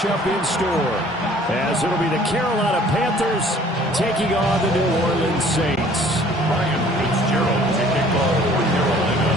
matchup in store, as it'll be the Carolina Panthers taking on the New Orleans Saints. Ryan Fitzgerald to kick off for Carolina.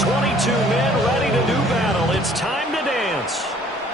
22 men ready to do battle. It's time to dance.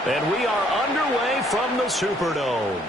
And we are underway from the Superdome.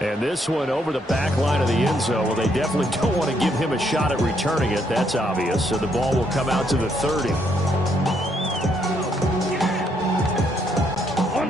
And this one over the back line of the end zone. Well, they definitely don't want to give him a shot at returning it. That's obvious. So the ball will come out to the 30.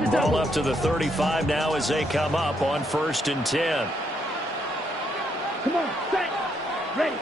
Ball up to the 35 now as they come up on 1st and 10. Come on, set, ready.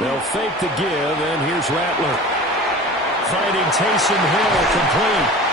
They'll fake the give, and here's Rattler. Finding Taysom Hill complete.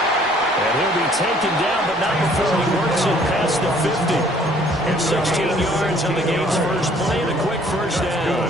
And he'll be taken down, but not before he works it past the 50. And 16 yards on the game's first play and a quick first down.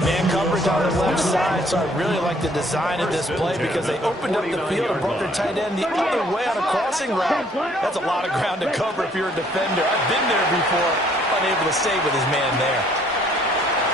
Man coverage on the left side, so I really like the design of this play because they opened up the field and brought their tight end the other way on a crossing route. That's a lot of ground to cover if you're a defender. I've been there before, unable to stay with his man there.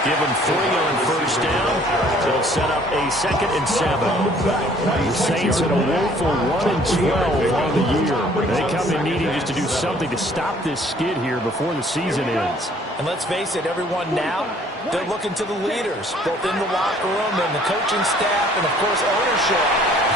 Give him 3 on first down. They'll set up a 2nd and 7. The Saints had a woeful 1-12 on the year. They come in needing just to do something to stop this skid here before the season ends. And let's face it, everyone now, they're looking to the leaders, both in the locker room and the coaching staff and, of course, ownership,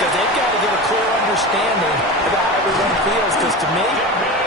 because they've got to get a clear understanding about how everyone feels, because to me,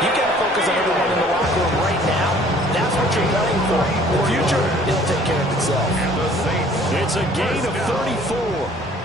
you got to focus on everyone in the locker room right now. That's what you're gunning for. The future, it'll take care of itself. It's a gain of 34.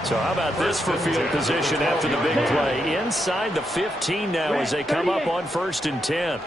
So how about this for field position after the big play? Inside the 15 now as they come up on 1st and 10.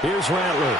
Here's Rattler.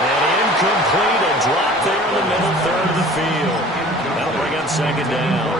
And incomplete, a drop there in the middle third of the field. That'll bring up 2nd down.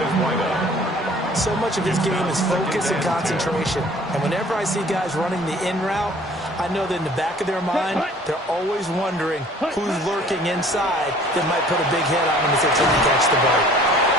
So much of his game is focus and concentration. And whenever I see guys running the in route, I know that in the back of their mind, they're always wondering who's lurking inside that might put a big hit on them as they try to catch the ball.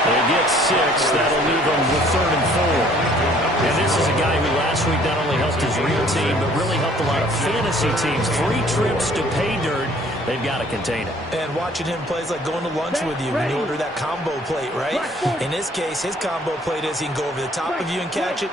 They get 6. That'll leave them with 3rd and 4. And this is a guy who last week not only helped his real team, but really helped a lot of fantasy teams. 3 trips to pay dirt. They've got to contain it. And watching him play is like going to lunch with you when you order that combo plate, right? In this case, his combo plate is he can go over the top of you and catch it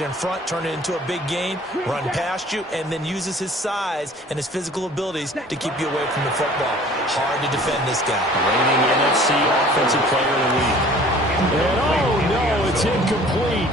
in front, turn it into a big gain, run past you, and then uses his size and his physical abilities to keep you away from the football. Hard to defend this guy. Reigning NFC Offensive Player of the Week. And oh no, it's incomplete.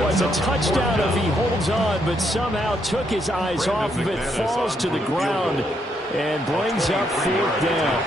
Well, it's a touchdown if he holds on, but somehow took his eyes off of it, falls to the ground, and brings up 4th down.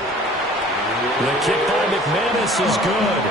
The kick by McManus is good.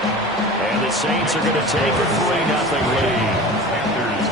And the Saints are going to take a 3-0 lead.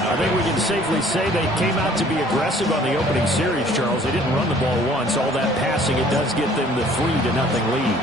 I think we can safely say they came out to be aggressive on the opening series, Charles. They didn't run the ball once. All that passing, it does get them the 3-0 lead.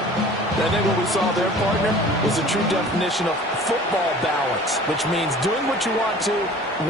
I think what we saw there, partner, was the true definition of football balance, which means doing what you want to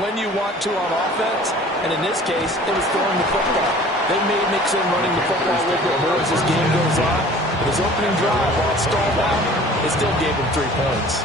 when you want to on offense. And in this case, it was throwing the football. They may mix in running the football a little bit more as this game goes on. But his opening drive, while it stalled out, it still gave him 3 points.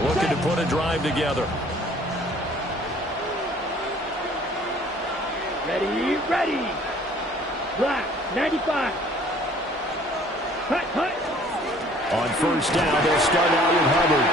Looking to put a drive together. Ready. Black, 95. Hut. On first down, they'll start out with Hubbard.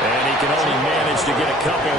And he can only manage to get a couple.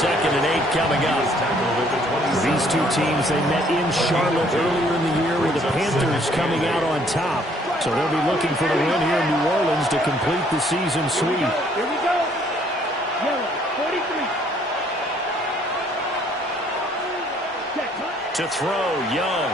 2nd and 8 coming up. These two teams, they met in Charlotte earlier in the year with the Panthers coming out on top. So they'll be looking for the win here in New Orleans to complete the season sweep. Here we go. Yellow, 43. To throw, Young.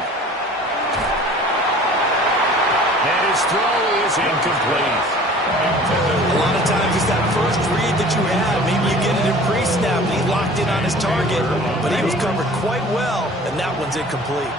And his throw is incomplete. A lot of times it's that first read that you have. Maybe you get it in pre-snap and he's locked in on his target, but he was covered quite well, and that one's incomplete.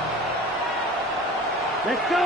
Let's go.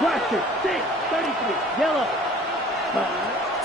Question, 6, 33, yellow.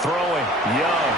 Throwing, Young.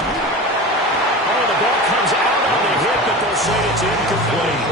Oh, the ball comes out on the hit, but they'll say it's incomplete.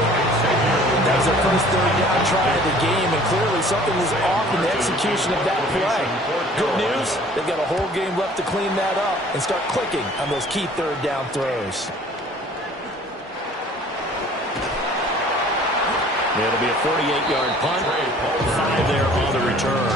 That was their first 3rd down try of the game, and clearly something was off in the execution of that play. Good news, they've got a whole game left to clean that up and start clicking on those key 3rd down throws. It'll be a 48-yard punt. 5 there on the return.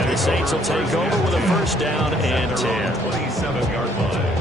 And the Saints will take over with a first down and 10. 27-yard line.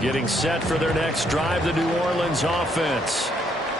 Getting set for their next drive, the New Orleans offense.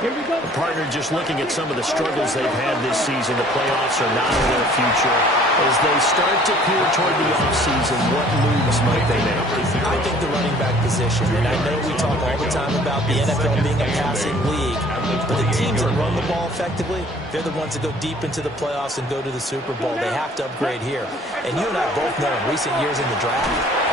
Here we go. The partner just looking at some of the struggles they've had this season. The playoffs are not in their future. As they start to peer toward the offseason, what moves might they make? I think the running back position, and I know we talk all the time about the NFL being a passing league, but the teams that run the ball effectively, they're the ones that go deep into the playoffs and go to the Super Bowl. They have to upgrade here. And you and I both know in recent years in the draft,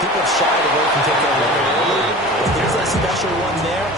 people have shied away from taking a runner early. If there's a special one there,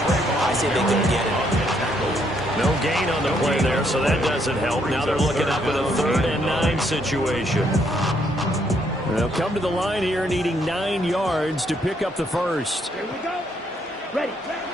I say they go get it. No gain on the play there, so that doesn't help. Now they're looking up at a 3rd and 9 situation. They'll come to the line here needing 9 yards to pick up the first. Here we go. Ready.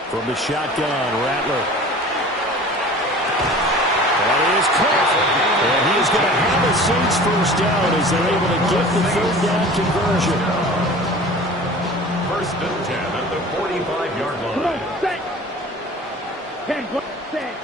From the shotgun, Rattler. That is caught. And he is going to have a Saints first down as they're able to get the 3rd down conversion. First and 10 at the 45-yard line. Come on, set. 10, set.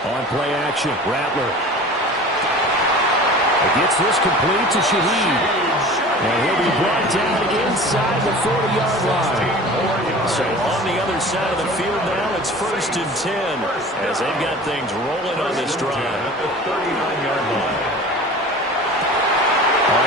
On play action, Rattler. Gets this complete to Shaheed. And he'll be brought down inside the 40-yard line. So on the other side of the field now, it's first and 10 as they've got things rolling on this drive. At the 39-yard line.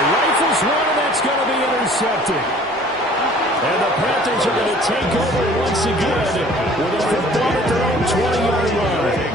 Rifles one, and that's going to be intercepted. And the Panthers are going to take over once again with a football at their own 20-yard line.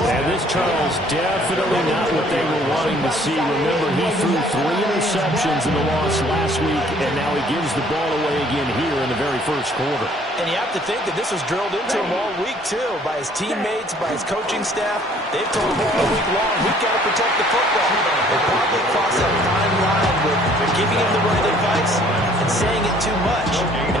And this, Charles, definitely not what they were wanting to see. Remember, he threw 3 interceptions in the loss last week, and now he gives the ball away again here in the very first quarter. And you have to think that this was drilled into him all week, too, by his teammates, by his coaching staff. They've told him all week long, we've got to protect the football. They probably crossed that fine line with giving him the right advice and saying it too much. And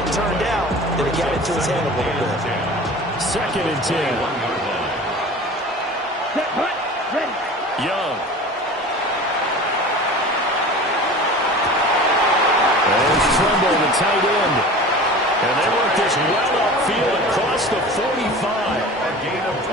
it turned out that it got into his head a little bit. 2nd and 10. Set, hut, ready. Young. There's Tremble, the tight end. And they work this well upfield across the 45.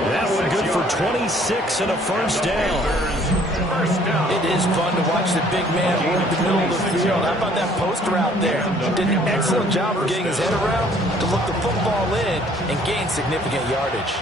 That one good for 26 and a first down. It is fun to watch the big man work the middle of the field. How about that post route there? Did an excellent job of getting his head around to look the football in and gain significant yardage.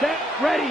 Set, ready.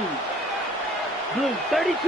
Blue, 32.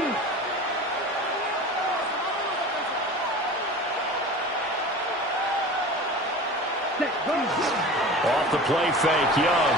Set, go. Off the play fake, Young.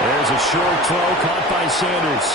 There's a short throw caught by Sanders.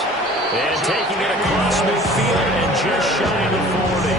And taking it across midfield and just shy of the 40.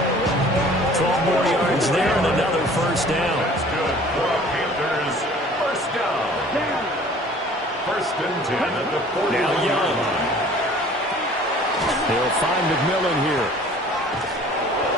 12 more yards there and another first down. That's good for the Panthers. First down. Down. First and 10 at the 40. Now Young. They'll find McMillan here.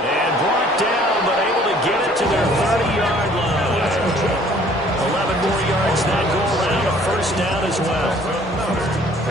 And brought down, but able to get it to their 30-yard line. 11 more yards that go around, a first down as well.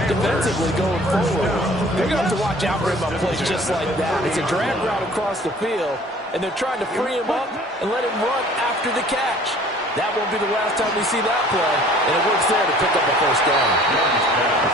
Defensively going forward, they're going to have to watch out for him on plays just like that. It's a drag route across the field, and they're trying to free him up and let him run after the catch. That won't be the last time we see that play, and it works there to pick up a first down.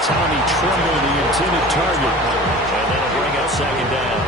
Tommy Tremble, the intended target, and that'll bring up second down.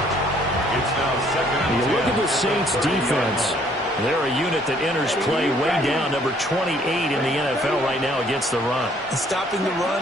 It's now second and 10. You look at the Saints defense. They're a unit that enters play way down, number 28 in the NFL right now against the run. And stopping the run,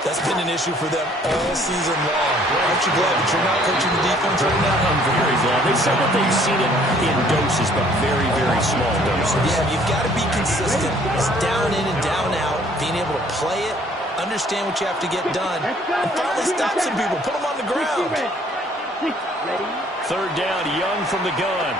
that's been an issue for them all season long. Aren't you glad that you're not coaching the defense right now? I'm very glad. They said that they've seen it in doses, but very, very small doses. Yeah, you've got to be consistent. It's down in and down out, being able to play it, understand what you have to get done, and finally stop some people, put them on the ground. Ready. Third down, Young from the gun.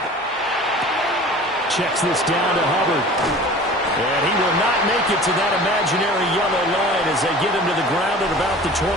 Checks this down to Hubbard. And he will not make it to that imaginary yellow line as they get him to the ground at about the 23.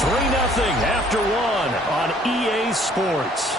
3-0 after one on EA Sports.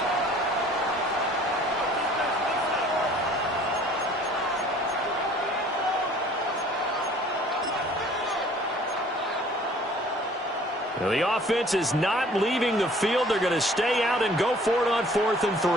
Now the offense is not leaving the field. They're going to stay out and go for it on 4th and 3.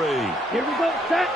Here we go. Set.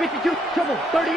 52. Trouble. 38.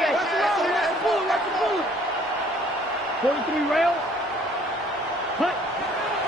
43 rail. Hut.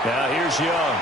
Now here's Young.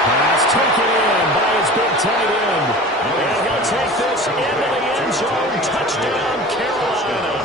Pass taken in by his big tight end. And he'll take this into the end zone. Touchdown, Carolina.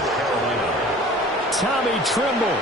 Tommy Tremble,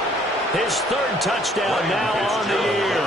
his third touchdown now on the year.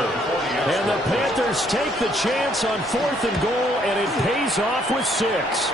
And the Panthers take the chance on 4th and goal, and it pays off with 6.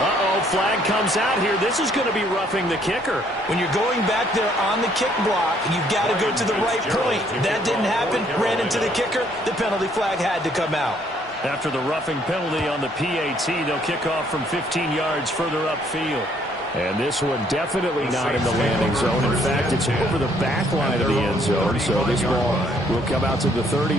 Uh-oh, flag comes out here. This is going to be roughing the kicker. When you're going back there on the kick block, you've got to go to the right point. That didn't happen. Ran into the kicker. The penalty flag had to come out. After the roughing penalty on the PAT, they'll kick off from 15 yards further upfield. And this one definitely not in the landing zone. In fact, it's over the back line of the end zone. So this ball will come out to the 30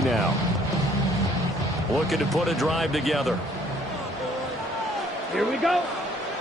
now. Looking to put a drive together. Here we go.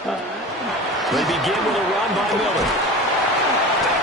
They begin with a run by Miller.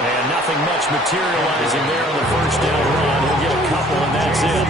And nothing much materializing there on the first down run. He'll get a couple, and that's it.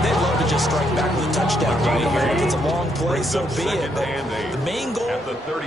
They'd love to just strike back with a touchdown right here. If it's a long play, so be it. But the main goal,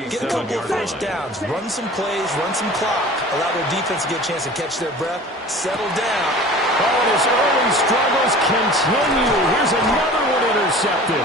get a couple of first downs. Run some plays, run some clock. Allow their defense to get a chance to catch their breath. Settle down. Oh, and his early struggles continue. Here's another one intercepted.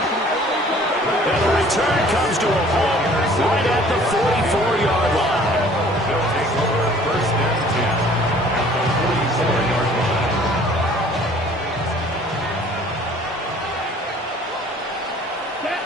And the return comes to a halt right at the 44-yard line. They'll take over first and 10 at the 44-yard line. Set.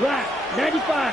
Black. 95.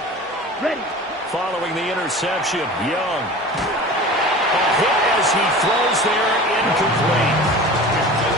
Ready. Following the interception, Young. A hit as he throws there, incomplete.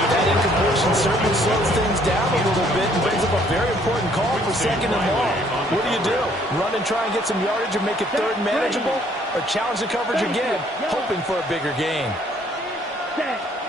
That incompletion certainly slows things down a little bit and brings up a very important call for 2nd and long. What do? Run and try and get some yardage and make it 3rd and manageable? Or challenge the coverage again, hoping for a bigger gain?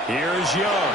Here's Young.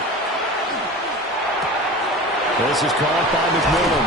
This is caught by McMillan.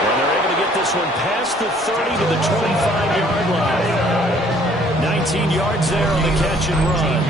And they're able to get this one past the 30 to the 25-yard line. 19 yards there on the catch and run.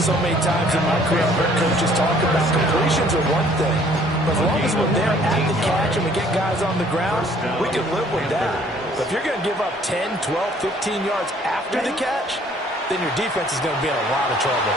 So many times in my career, I've heard coaches talk about completions are one thing. But as long as we're there at the catch and we get guys on the ground, we can live with that. But if you're going to give up 10, 12, 15 yards after the catch, then your defense is going to be in a lot of trouble.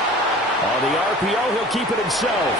On the RPO, he'll keep it himself.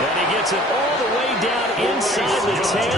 And he gets it all the way down inside the 10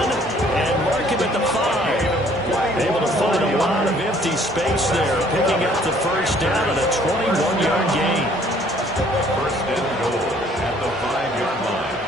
and mark him at the 5. Able to find a lot of empty space there, picking up the first down and a 21-yard gain. First and goal at the 5-yard line.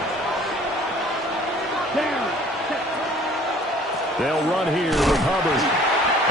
They'll run here with Hubbard.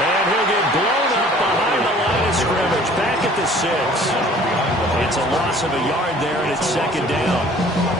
And he'll get blown up behind the line of scrimmage, back at the 6. It's a loss of a yard there, and it's 2nd down.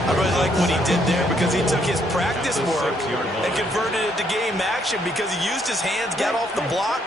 I really like what he did there because he took his practice work and converted it to game action because he used his hands, got off the block,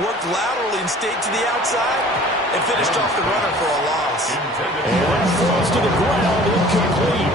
worked laterally and stayed to the outside, and finished off the runner for a loss. And that falls to the ground, incomplete.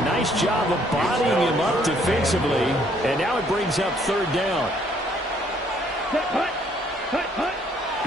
A nice job of bodying him up defensively, and now it brings up 3rd down.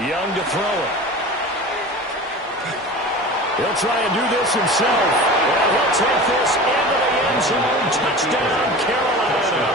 Young to throw it. He'll try and do this himself. And he'll take this into the end zone. Touchdown, Carolina.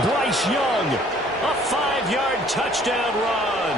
Bryce Young, a 5-yard touchdown run.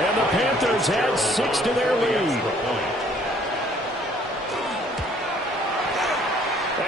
And the Panthers had 6 to their lead.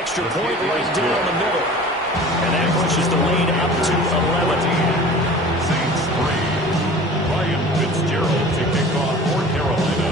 Extra point right down the middle. And that pushes the lead up to 11. Saints 3. Ryan Fitzgerald to kick off for Carolina.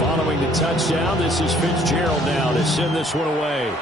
Following the touchdown, this is Fitzgerald now to send this one away.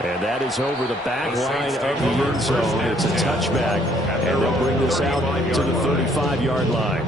And that is over the back line of the end zone. It's a touchback. And they'll bring this out to the 35-yard line.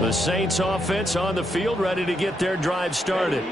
The Saints offense on the field, ready to get their drive started.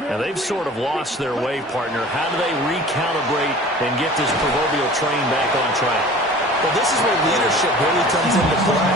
Now they've sort of lost their way, partner. How do they recalibrate and get this proverbial train back on track? Well, this is where leadership really comes into play.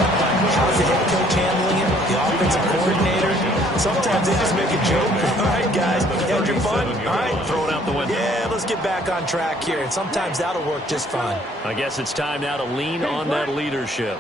How's the head coach handling it? The offensive coordinator? Sometimes they just make a joke. All right, guys, you had your fun? All right. Throw it out the window. Yeah, let's get back on track here. And sometimes that'll work just fine. I guess it's time now to lean on that leadership.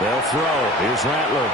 They'll throw. Here's Rattler.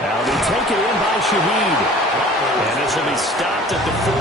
Now be taken in by Shaheed. And this will be stopped at the 44.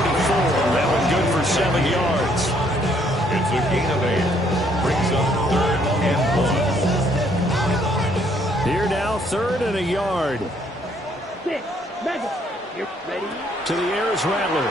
That one good for 7 yards. It's a gain of 8. Brings up 3rd and 1. Here now, 3rd and a yard. 6. Mega. You're ready. To the air is Rattler.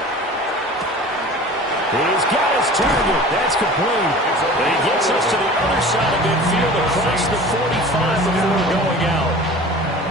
He's got his target. That's complete. And he gets us to the other side of midfield across the 45 before going out.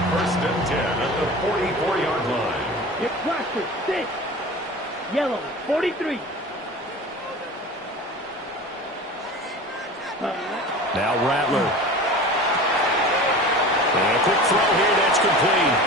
1st and 10 at the 44-yard line. Get cluster. 6. Yellow. 43. Now Rattler. And a quick throw here. That's complete.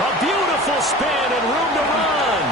A beautiful spin and room to run.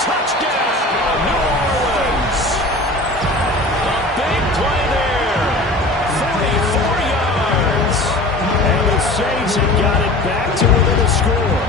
Touchdown, New Orleans. A big play there. 44 yards. And the Saints have got it back to within a score.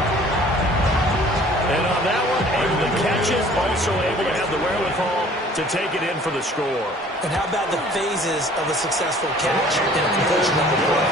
And on that one, able to catch it, also able to have the wherewithal to take it in for the score. And how about the phases of a successful catch and a completion of the play?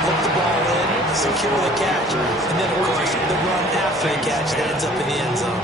Look the ball in, secure the catch, and then, of course, the run after the catch that ends up in the end zone.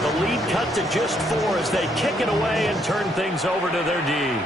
The lead cut to just 4 as they kick it away and turn things over to their D.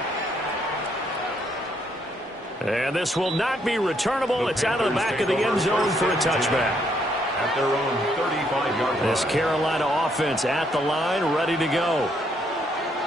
And this will not be returnable. It's out of the back of the end zone for a touchback. At their own 35-yard line. This Carolina offense at the line, ready to go.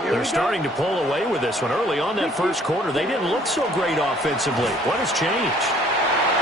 They're starting to pull away with this one. Early on that first quarter, they didn't look so great offensively. What has changed?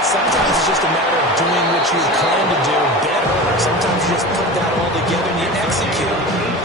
Sometimes it's just a matter of doing what you plan to do better. Sometimes you just put that all together and you execute.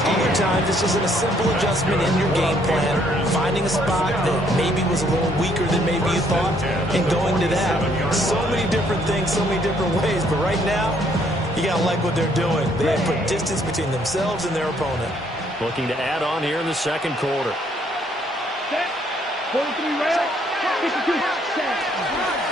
Other times it's just a simple adjustment in your game plan, finding a spot that maybe was a little weaker than maybe you thought, and going to that. So many different things, so many different ways, but right now, you got to like what they're doing. They have put distance between themselves and their opponent. Looking to add on here in the second quarter. Set. 43 rail. 52. Set.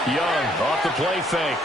Young off the play fake.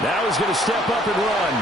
Now he's going to step up and run.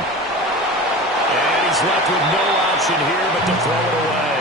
And he's left with no option here but to throw it away.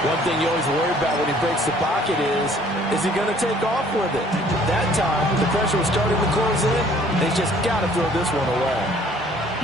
One thing you always worry about when he breaks the pocket is he going to take off with it? That time, the pressure was starting to close in. They just got to throw this one away.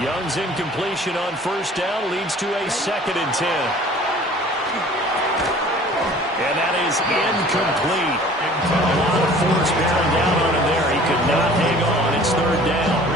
Young's incompletion on first down leads to a 2nd and 10. And that is incomplete. A lot of force bearing down on him there. He could not hang on. It's 3rd down.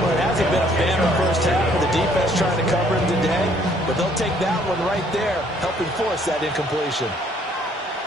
Well, it hasn't been a banner first half of the defense trying to cover him today, but they'll take that one right there, helping force that incompletion.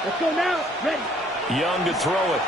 Let's go now. Ready. Young to throw it.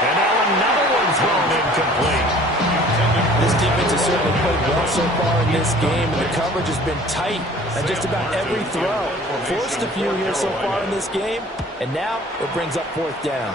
And now another one thrown incomplete. This defense has certainly played well so far in this game, and the coverage has been tight on just about every throw. Forced a few here so far in this game, and now it brings up 4th down.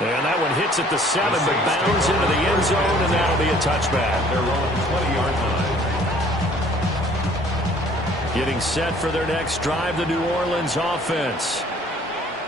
And that one hits at the 7, but bounds into the end zone, and that'll be a touchback. Their own 20-yard line. Getting set for their next drive, the New Orleans offense.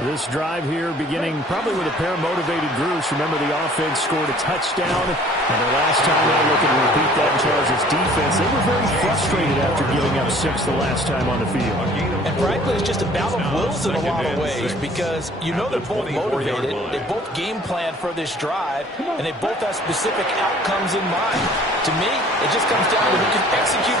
This drive here beginning probably with a pair of motivated groups. Remember, the offense scored a touchdown, and the last time they were looking to repeat that in Charles' defense, they were very frustrated after giving up 6 the last time on the field. And frankly, it's just a battle of wills in a lot of ways, because you know they're both motivated, they both game plan for this drive, and they both have specific outcomes in mind. To me, it just comes down to who can execute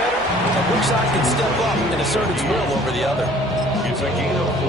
better and which side can step up and assert its will over the other.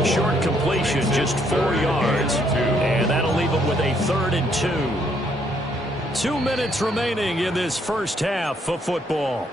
Short completion, just 4 yards. And that'll leave them with a 3rd and 2. 2 minutes remaining in this first half of football.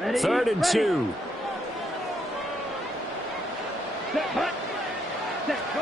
Ready. 3rd and 2. Set. Hut. Set. Go.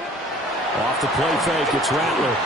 Off the play fake, it's Rattler.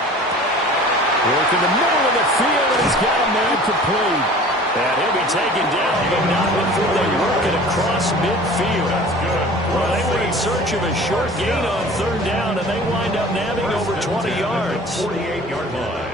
Work in the middle of the field, and he's got a man complete. And he'll be taken down, but not before they work it across midfield. That's good. Well, they were in search of a short gain on 3rd down, and they wind up nabbing over 20 yards. 48-yard line.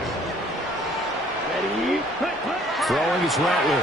Ready. Hut. Hut. Throwing is Rattler.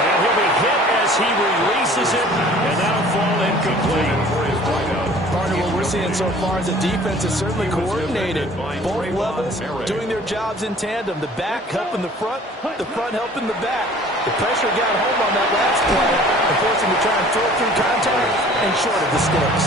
And he'll be hit as he releases it, and that'll fall incomplete. For his wideout. Partner, when we're seeing so far is the defense is certainly coordinated. Both levels doing their jobs in tandem. The back helping the front helping the back. The pressure got home on that last play and forced him to try and throw through contact and short of the sticks.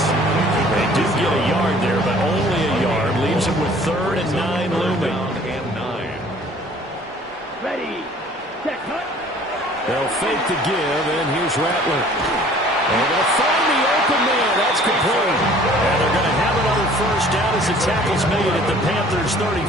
They do get a yard there, but only a yard. Leaves it with 3rd and 9 looming. Ready, set, cut. They'll fake the give, and here's Rattler. And they'll find the open man. That's complete. And they're going to have another first down as the tackle's made at the Panthers' 35.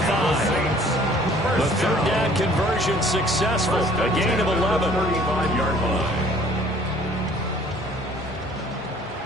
The 3rd down conversion successful. A gain of 11. 35-yard line.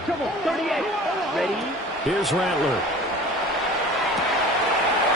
Trouble, 38. Ready. Here's Rattler.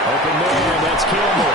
Open man, that's Campbell.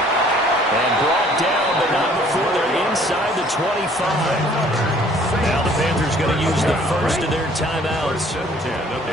And brought down, but not before they're inside the 25. Now the Panthers going to use the first of their timeouts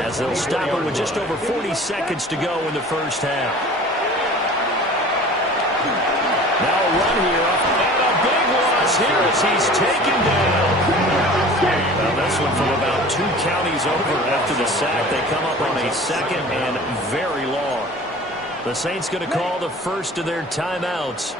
as they'll stop it with just over 40 seconds to go in the first half. Now a run here, and a big loss here as he's taken down. Now this one from about 2 counties over after the sack. They come up on a 2nd and very long. The Saints going to call the first of their timeouts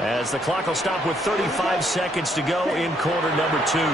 as the clock will stop with 35 seconds to go in quarter number 2. Oh,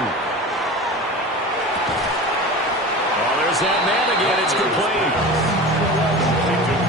there's that man again. It's complete.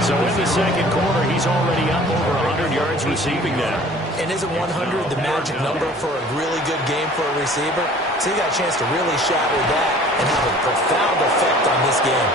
So in the second quarter, he's already up over 100 yards receiving now. And isn't 100 the magic number for a really good game for a receiver? So he got a chance to really shatter that and have a profound effect on this game.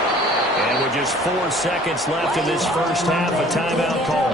And with just 4 seconds left in this first half, a timeout call.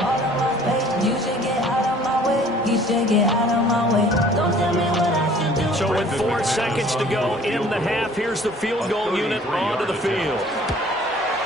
You should get out of my way. You should get out of my way. Don't tell me what I should do. So with 4 seconds to go in the half, here's the field goal unit onto the field.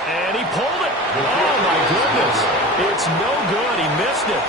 And he pulled it. Oh, my goodness. It's no good. He missed it.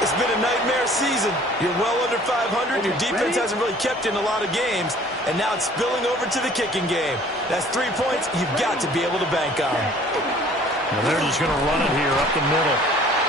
It's been a nightmare season. You're well under 500. Your defense hasn't really kept you in a lot of games. And now it's spilling over to the kicking game. That's 3 points you've got to be able to bank on. And they're just going to run it here up the middle.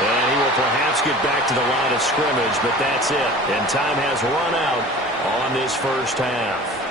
And he will perhaps get back to the line of scrimmage, but that's it. And time has run out on this first half.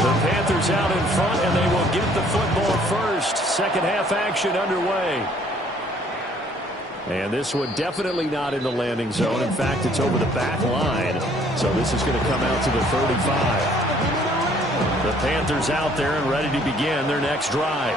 The Panthers out in front, and they will get the football first. Second half action underway. And this one definitely not in the landing zone. In fact, it's over the back line. So this is going to come out to the 35. The Panthers out there and ready to begin their next drive.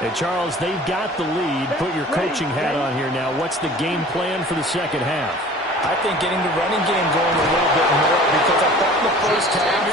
Hey, Charles, they've got the lead. Put your coaching hat on here now. What's the game plan for the second half? I think getting the running game going a little bit more because I thought in the first half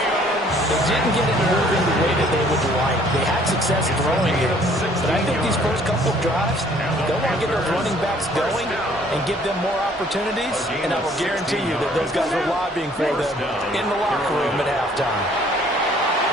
they didn't get it moving the way that they would like. They had success throwing it. But I think these first couple of drives, they'll want to get those running backs going and give them more opportunities. And I will guarantee you that those guys are lobbying for them in the locker room at halftime.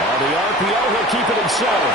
On the RPO, he'll keep it himself.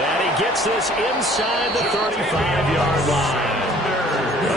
And he gets this inside the 35-yard line.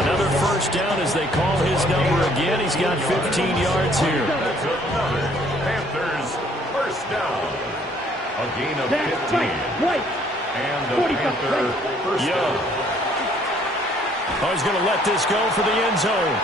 Another first down as they call his number again. He's got 15 yards here. Panthers first down. A gain of 15. And the Panther first down. Oh, he's going to let this go for the end zone.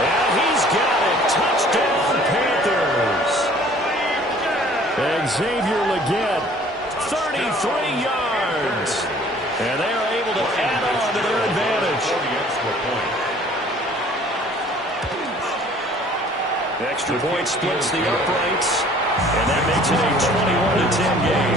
And he's got it. Touchdown, Panthers. Xavier Legette, 33 yards. And they are able to add on to their advantage. The extra point splits the uprights, and that makes it a 21-10 game.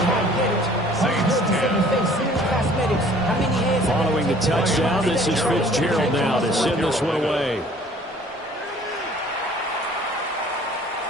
Following the touchdown, this is Fitzgerald now to send this one away.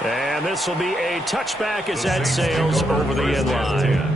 And this will be a touchback as that sails over the end line.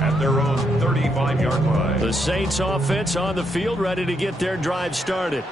At their own 35-yard line. The Saints offense on the field ready to get their drive started.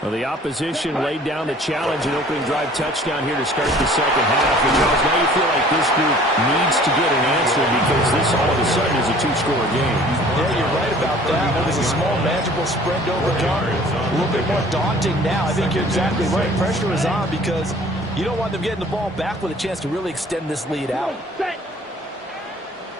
Well, the opposition laid down the challenge and opening drive touchdown here to start the second half. And now you feel like this group needs to get an answer because this all of a sudden is a 2-score game. Yeah, you're right about that. It was a small, manageable spread to overcome. A little bit more daunting now. I think you're exactly right. Pressure is on because you don't want them getting the ball back with a chance to really extend this lead out. Set.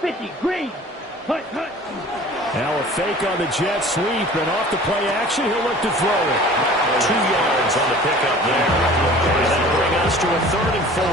50, green. Now a fake on the jet sweep, and off the play action, he'll look to throw it. 2 yards on the pickup there. And that'll bring us to a 3rd and 4.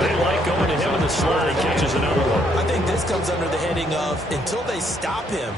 They like going to him in the slot. He catches another one. I think this comes under the heading of, until they stop him,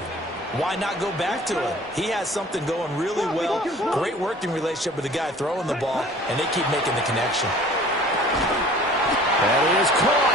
why not go back to him? He has something going really well. Great working relationship with the guy throwing the ball, and they keep making the connection. That is caught.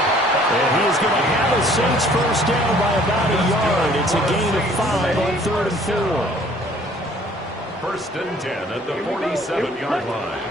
And he is going to have a Saints first down by about a yard. It's a gain of 5 on 3rd and 4. 1st and 10 at the 47-yard line.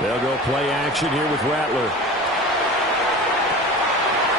They'll go play action here with Rattler.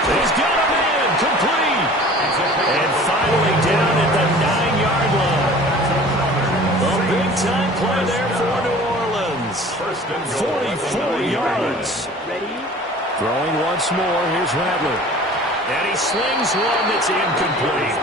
He's got a man, complete. And finally down at the 9-yard line. A big-time play there for New Orleans. 44 yards. Throwing once more, here's Rattler. And he slings one that's incomplete.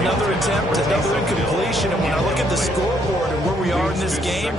Another attempt, another incompletion, and when I look at the scoreboard and where we are in this game,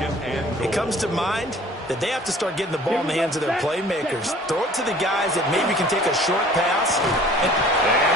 it comes to mind that they have to start getting the ball in the hands of their playmakers. Throw it to the guys that maybe can take a short pass. And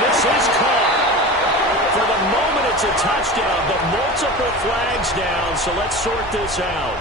this is caught. For the moment, it's a touchdown, but multiple flags down, so let's sort this out.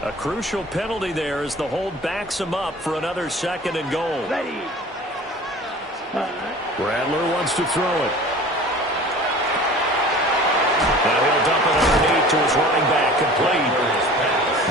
A crucial penalty there as the hold backs him up for another 2nd and goal. Rattler wants to throw it. Now he'll dump it underneath to his running back, complete.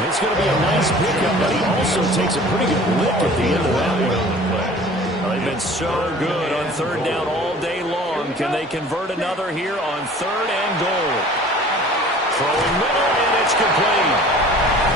It's going to be a nice pickup, but he also takes a pretty good lick at the end of that one. They've been so good on 3rd down all day long. Can they convert another here on 3rd and goal? Throwing middle, and it's complete.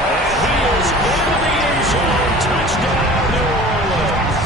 And he is into the end zone. Touchdown, New Orleans.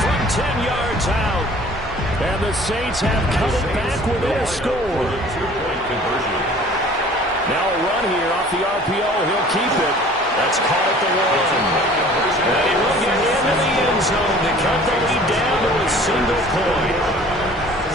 From 10 yards out. And the Saints have cut it back within a score. Now a run here off the RPO. He'll keep it. That's caught at the 1. And he will get into the end zone to cut the lead down to a single point.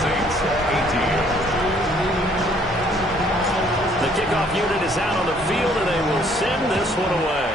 Saints 18. The kickoff unit is out on the field, and they will send this one away.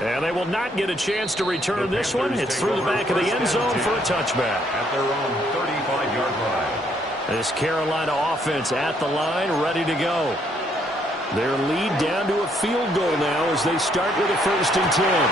And they will not get a chance to return this one. It's through the back of the end zone for a touchback. At their own 35-yard line. This Carolina offense at the line, ready to go. Their lead down to a field goal now as they start with a 1st and 10.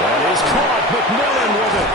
That is caught. McMillan with it.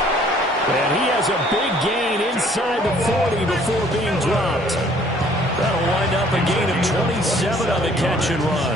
And he has a big gain inside the 40 before being dropped. That'll wind up a gain of 27 on the catch and run.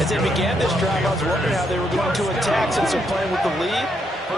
As they began this drive, I was wondering how they were going to attack since they're playing with the lead.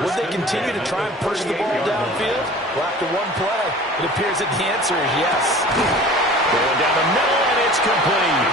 Would they continue to try and push the ball downfield? Well, after one play, it appears that the answer is yes. Going down the middle, and it's complete.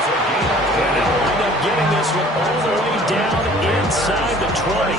And they'll wind up getting this one all the way down inside the 20.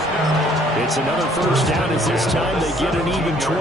It's another 1st down as this time they get an even 20.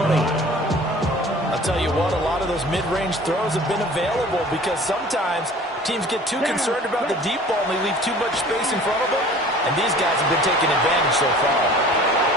I'll tell you what, a lot of those mid-range throws have been available because sometimes teams get too concerned about the deep ball and they leave too much space in front of them. And these guys have been taking advantage so far.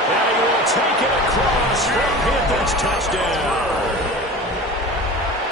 And he will take it across for Panthers touchdown.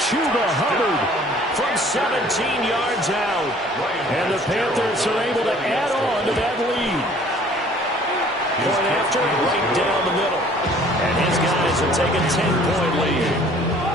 Chuba Hubbard from 17 yards out. And the Panthers are able to add on to that lead. Point after, right down the middle. And his guys will take a 10-point lead.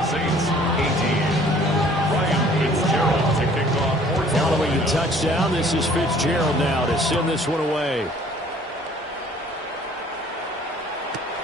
Saints 18. Ryan Fitzgerald to kick off. Following the touchdown, this is Fitzgerald now to send this one away.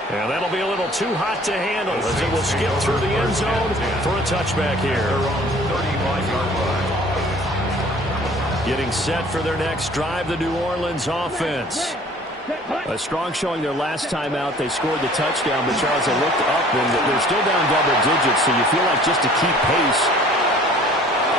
And that'll be a little too hot to handle as it will skip through the end zone for a touchback here. They're on 35-yard line. Getting set for their next drive, the New Orleans offense. A strong showing their last time out. They scored the touchdown, but Charles, they looked up and they're still down double digits, so you feel like just to keep pace.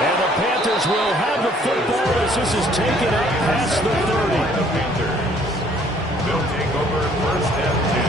And the Panthers will have the football as this is taken up past the 30. The Panthers. They'll take over 1st and 10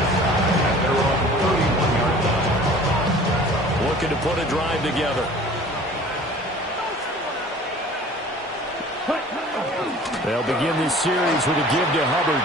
at their own 31-yard line. Looking to put a drive together. They'll begin this series with a give to Hubbard.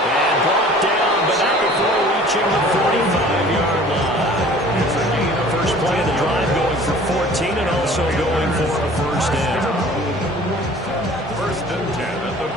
And brought down, but not before reaching the 45-yard line. It's a gain of First play of the drive going for 14 and also going for a 1st down.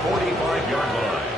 45-yard line.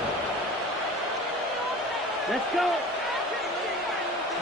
Let's go.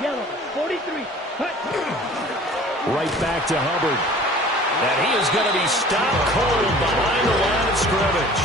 Yellow, 43. Cut. Right back to Hubbard. And he is going to be stopped cold behind the line of scrimmage.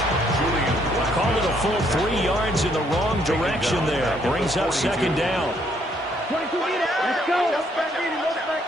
Called it a full 3 yards in the wrong direction there. Brings up second down. 22 meters. Let's go. Back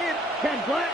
in. 10 black.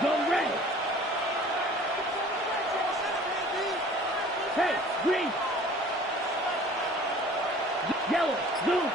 Go red. Hey, green. Yellow, zoom.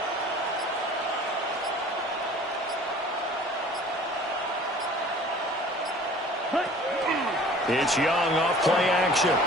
It's Young off play action.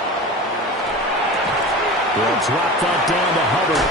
They'll drop that down to Hubbard.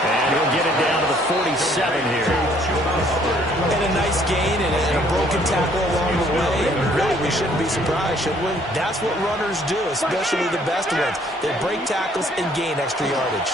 And he'll get it down to the 47 here. And a nice gain and a broken tackle along the way. And really, we shouldn't be surprised, should we? That's what runners do, especially the best ones. They break tackles and gain extra yardage.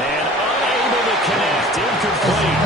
And unable to connect. Incomplete.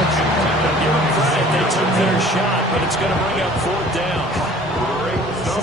Now give them credit. They took their shot, but it's going to bring up fourth down.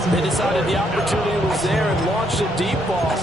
They decided the opportunity was there and launched a deep ball,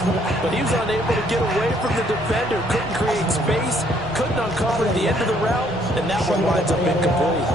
but he was unable to get away from the defender, couldn't create space, couldn't uncover the end of the route, and that one winds up incomplete.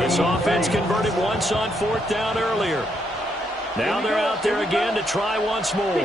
This offense converted once on fourth down earlier. Now they're out there again to try once more.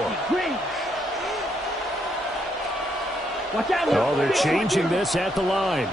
Watch out. Oh, they're changing this at the line.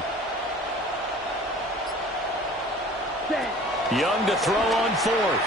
Young to throw on fourth.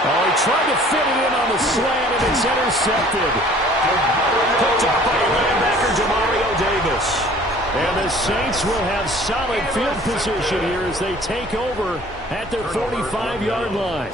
Oh, he tried to fit it in on the slant, and it's intercepted. Picked up by linebacker Demario Davis. And the Saints will have solid field position here as they take over at their 45-yard line.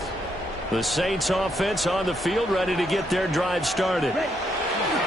The Saints offense on the field, ready to get their drive started.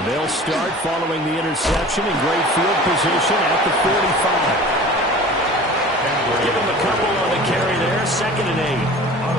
They'll start following the interception in great field position at the 45. Give him a couple on the carry there, 2nd and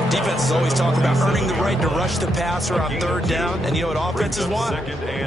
8. Defenses always talk about earning the right to rush the passer on third down. And you know what offenses want?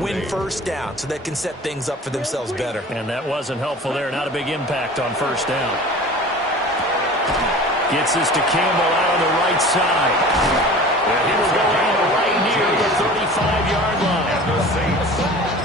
Win first down so they can set things up for themselves better. And that wasn't helpful there. Not a big impact on first down. Gets this to Campbell out on the right side. And he will go in right near the 35-yard line.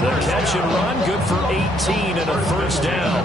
The catch and run, good for 18 and a first down.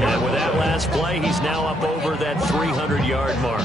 And with that last play, he's now up over that 300-yard mark.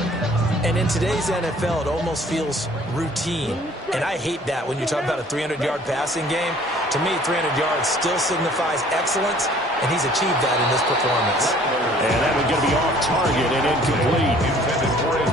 And in today's NFL, it almost feels routine. And I hate that when you talk about a 300-yard passing game. To me, 300 yards still signifies excellence, and he's achieved that in this performance. And that was going to be off target and incomplete.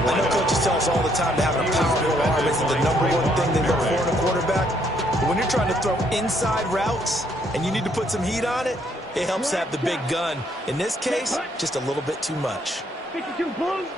I know coaches tell us all the time that having a powerful arm isn't the number one thing they look for in a quarterback. But when you're trying to throw inside routes and you need to put some heat on it, it helps have the big gun. In this case, just a little bit too much. 52 blue.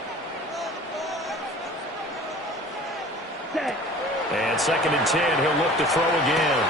And 2nd and 10, he'll look to throw again.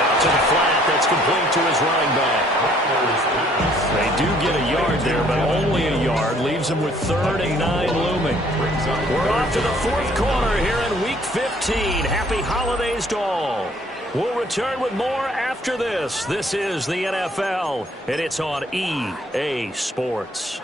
Out to the flat, that's complete to his running back. They do get a yard there, but only a yard. Leaves them with 3rd and 9 looming. We're off to the fourth quarter here in Week 15. Happy holidays to all. We'll return with more after this. This is the NFL, and it's on EA Sports.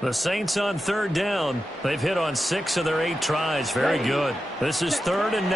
The Saints on third down. They've hit on 6 of their 8 tries. Very good. This is 3rd and 9.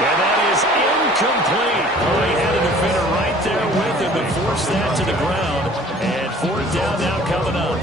And that is incomplete. Oh, he had a defender right there with him and forced that to the ground. And fourth down now coming up.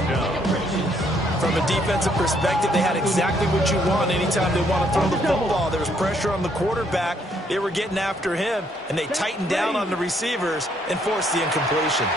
From a defensive perspective, they had exactly what you want anytime they want to throw the football. There was pressure on the quarterback. They were getting after him, and they tightened down on the receivers and forced the incompletion.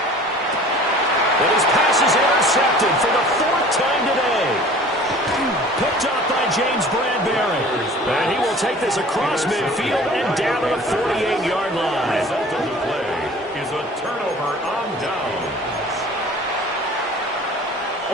And his pass is intercepted for the 4th time today. Picked off by James Bradbury. And he will take this across midfield and down to the 48-yard line. The result of the play is a turnover on downs.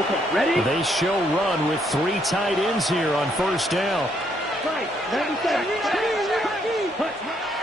Okay, ready? They show run with 3 tight ends here on first down. Right, 97.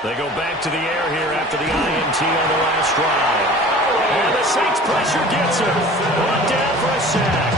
They go back to the air here after the INT on the last drive. And the Saints pressure gets him. Brought down for a sack.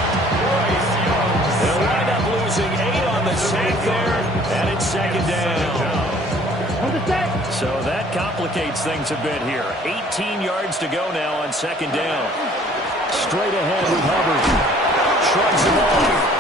They'll wind up losing 8 on the sack there, and it's 2nd down. So that complicates things a bit here. 18 yards to go now on second down. Straight ahead with Hubbard. Shrugs him off.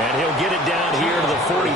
And he'll get it down here to the 43.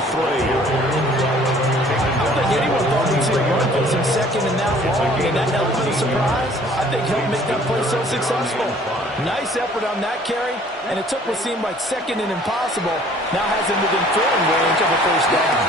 I don't think anyone thought we'd see a run fix in second and that long, and that element of surprise, I think, helped make that play so successful. Nice effort on that carry, and it took what seemed like second and impossible, now has him within throwing range of a first down.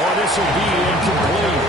Oh, this will be incomplete.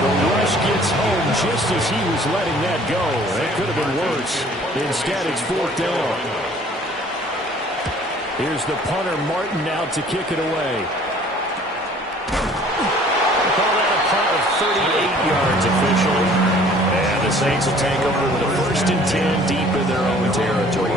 The rush gets home just as he was letting that go. It could have been worse. Instead, it's fourth down. Here's the punter, Martin, out to kick it away. Call that a punt of 38 yards officially. And the Saints will take over with a 1st and 10 deep in their own territory.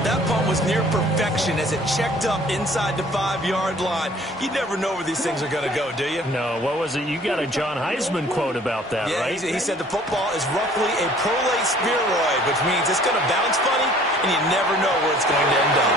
That punt was near perfection as it checked up inside the 5-yard line. You never know where these things are going to go, do you? No, what was it? You got a John Heisman quote about that, yeah, right? He said the football is roughly a prolate spheroid, which means it's going to bounce funny, and you never know where it's going to end up.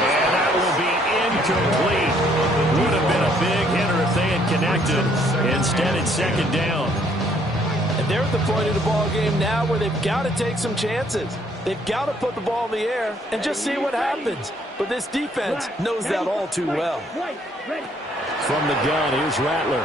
And that will be incomplete. Would have been a big hitter if they had connected. Instead, it's second down. And they're at the point of the ball game now where they've got to take some chances. They've got to put the ball in the air and just see what happens. But this defense knows that all too well. From the gun, here's Rattler.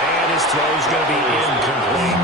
And his throw's going to be incomplete.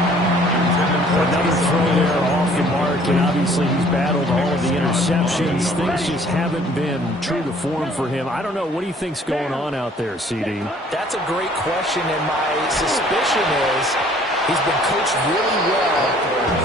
Another throw there off the mark, and obviously he's battled all of the interceptions. Things just haven't been true to form for him. I don't know. What do you think's going on out there, CD? That's a great question, and my suspicion is he's been coached really well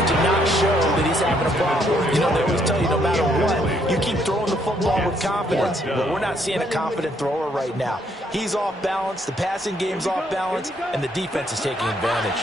to not show that he's having a problem. You know, they always tell you no matter what, you keep throwing the football with confidence. But we're not seeing a confident thrower right now. He's off balance, the passing game's off balance, and the defense is taking advantage.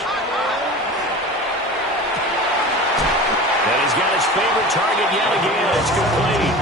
And he's got his favorite target yet again. It's complete.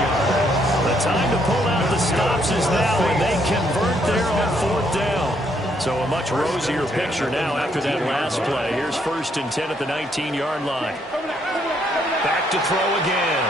The time to pull out the stops is now, and they convert there on fourth down. So a much rosier picture now after that last play. Here's 1st and 10 at the 19-yard line. Back to throw again.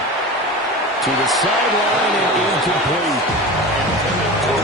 To the sideline and incomplete.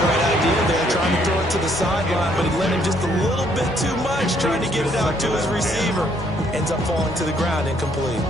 Great idea there, trying to throw it to the sideline, but he let him just a little bit too much, trying to get it out to his receiver. Ends up falling to the ground, incomplete.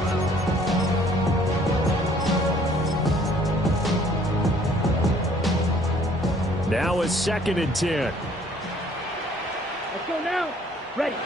Now it's 2nd and 10. Let's go now. Ready.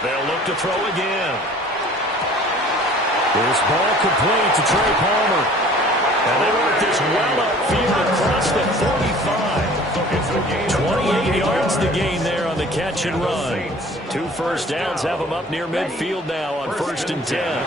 They'll look to throw again. This ball complete to Trey Palmer. And they work this well upfield across the 45. 28 yards to gain there on the catch and run. 2 first downs have them up near midfield now on 1st and 10.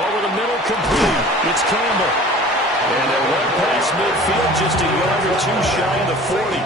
Over the middle, complete. It's Campbell. And they're right past midfield, just a yard or two shy of the 40.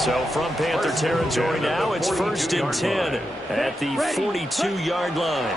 So from Panther territory now, it's 1st and 10 at the 42-yard line.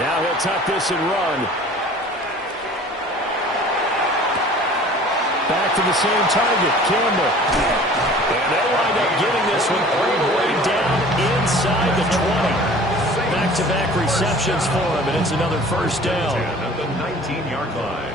Now he'll tuck this and run. Back to the same target, Campbell. And they'll wind up getting this one all the way down inside the 20. Back-to-back receptions for him, and it's another 1st down. At the 19-yard line.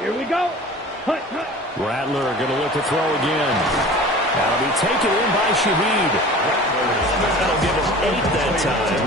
Here we go. Hut. Rattler going to look to throw again. That'll be taken in by Shaheed. That'll give him 8 that time,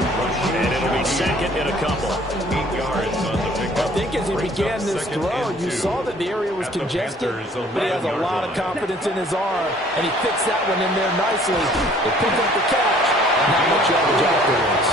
and it'll be 2nd in a couple. 8 yards on the pickup. I think as he began this throw, you saw that the area was congested, but he has a lot of confidence in his arm, and he fixed that one in there nicely. They picked up the catch. Not much yardage afterwards.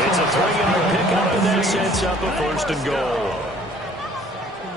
It's a 3-yard pickup, and that sets up a 1st and goal.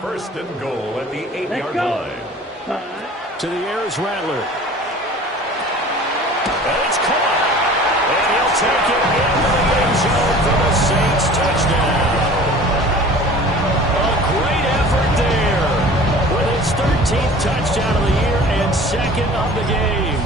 1st and goal at the 8-yard line. To the air is Rattler. And it's caught. And he'll take it into the end zone for the Saints touchdown. A great effort there. With his 13th touchdown of the year and 2nd of the game.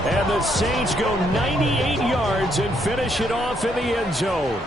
And the Saints go 98 yards and finish it off in the end zone.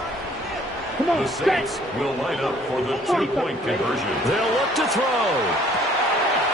Come on, The Saints will line up for the 2-point conversion. They'll look to throw.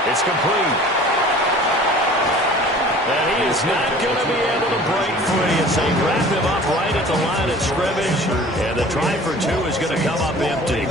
It's complete. And he is not going to be able to break free as they wrap him up right at the line of scrimmage. And the try for 2 is going to come up empty.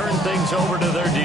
turn things over to their D.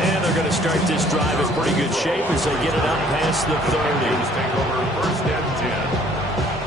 And they're going to start this drive in pretty good shape as they get it up past the 30. Take over first and 10.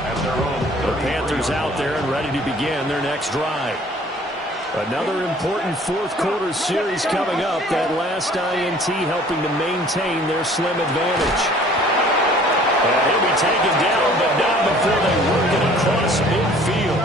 At their own 30. The Panthers out there and ready to begin their next drive. Another important fourth-quarter series coming up. That last INT helping to maintain their slim advantage. He'll be taken down, but not before they work it across midfield.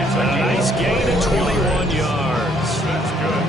It's a nice gain of 21 yards. That's good.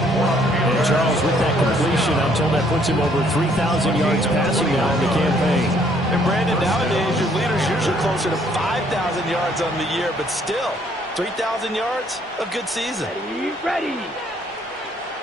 And Charles, with that completion, I'm told that puts him over 3,000 yards passing now in the campaign. And Brandon, nowadays your leader's usually closer to 5,000 yards on the year, but still, 3,000 yards, a good season. Ready.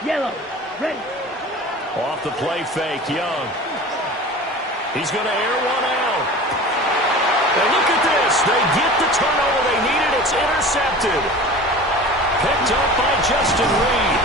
Yellow. Ready. Off the play fake, Young. He's going to air one out. And look at this. They get the turnover they needed. It's intercepted. Picked up by Justin Reed.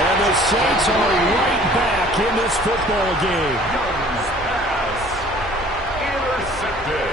And the Saints are right back in this football game. Young's pass. Intercepted.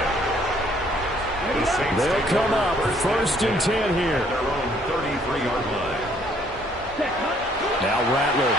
The Saints They'll take come over up first and 10 here. at their own 33-yard line. Now Rattler.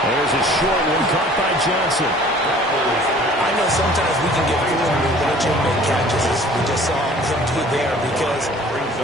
There's a short one caught by Johnson. I know sometimes we can get fooled when we watch him make catches, as we just saw him do there, because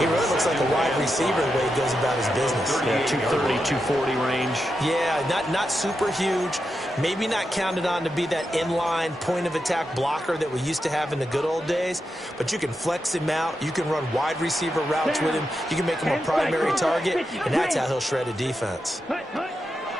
he really looks like a wide receiver the way he goes about his business. Yeah, 230, 240 range. Yeah, not super huge. Maybe not counted on to be that inline point-of-attack blocker that we used to have in the good old days, but you can flex him out. You can run wide receiver routes with him. You can make him a primary target, and that's how he'll shred a defense.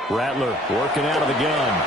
Rattler working out of the gun.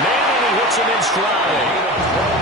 Manning, he hits him in stride.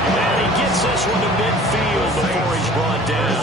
And he gets this one to midfield before he's brought down.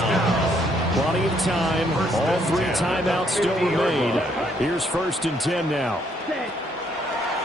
Plenty of time. All three timeouts still remain. Here's first and 10 now.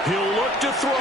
He'll look to throw.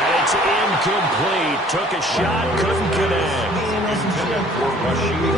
And it's incomplete. Took a shot, couldn't connect.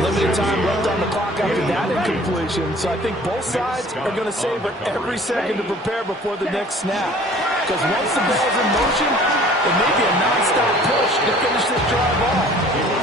Limited time left on the clock after that incompletion, so I think both sides are going to savor every second to prepare before the next snap. Because once the ball's in motion, it may be a non-stop push to finish this drive off.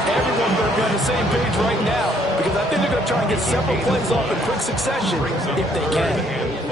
Everyone better be on the same page right now, because I think they're going to try and get several plays off in quick succession if they can.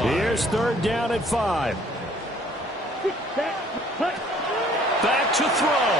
Here's third down at 5. Back to throw.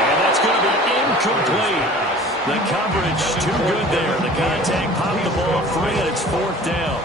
And that's going to be incomplete. The coverage too good there. The contact popped the ball free, and it's fourth down.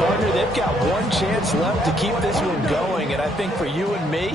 Partner, they've got one chance left to keep this one going, and I think for you and me,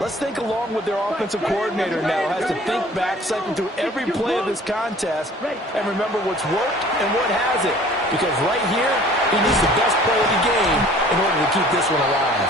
let's think along with their offensive coordinator now. Has to think back, cycle through every play of this contest, and remember what's worked and what hasn't. Because right here, he needs the best play of the game in order to keep this one alive.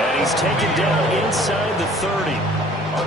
And he's taken down inside the 30.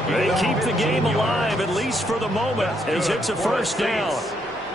They keep the game alive, at least for the moment, as it's a first down.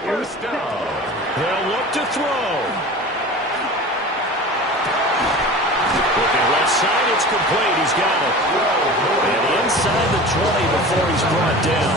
First down. They'll look to throw. Looking left side, it's complete. He's got it. And inside the 20 before he's brought down.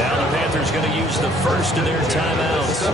Now the Panthers going to use the first of their timeouts.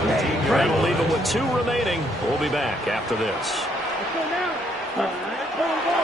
That'll leave them with 2 remaining. We'll be back after this.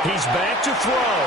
He's back to throw.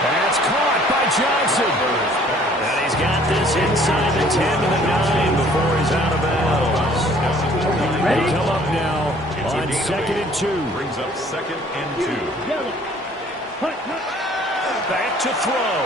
That's caught by Johnson. And he's got this inside the 10 to the 9 before he's out of bounds. They come up now on second and 2. Brings up second and 2. Back to throw.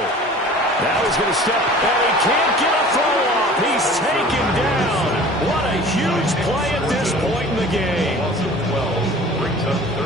Now he's going to step. And he can't get a throw off. He's taken down. What a huge play at this point in the game.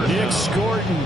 Nick Scorton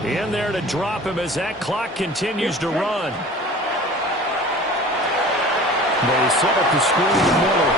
in there to drop him as that clock continues to run. They set up the screen in the middle.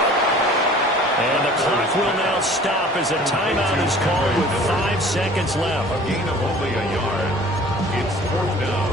And the clock will now stop as a timeout is called with 5 seconds left. A gain of only a yard. It's fourth down.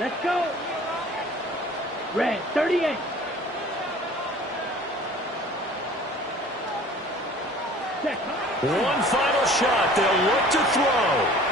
Let's go. Red, 38. One final shot. They'll look to throw.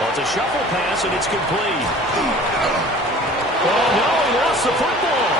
Well, it's a shuffle pass, and it's complete. Oh, no, lost the football.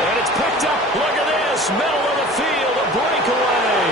And it's picked up. Look at this. Middle of the field. A breakaway.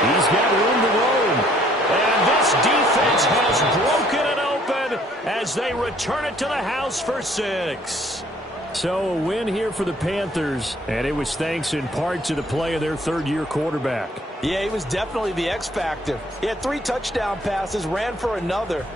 He's got room to roam. And this defense has broken it open as they return it to the house for 6. So a win here for the Panthers, and it was thanks in part to the play of their third-year quarterback. Yeah, he was definitely the X factor. He had 3 touchdown passes, ran for another,